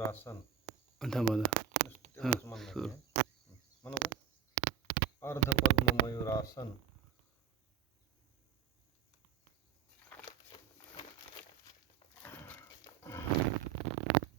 मयूरासन. थांबा तेवढंच म्हणणं आहे. म्हणू का? अर्धपद्म मयूरासन.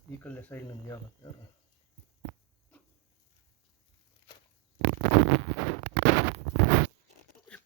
इकडल्या साईडनं घ्यावं लागतं.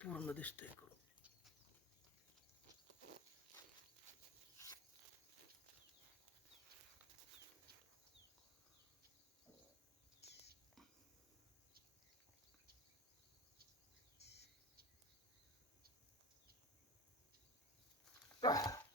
पूर्ण दिसतंय. Ah.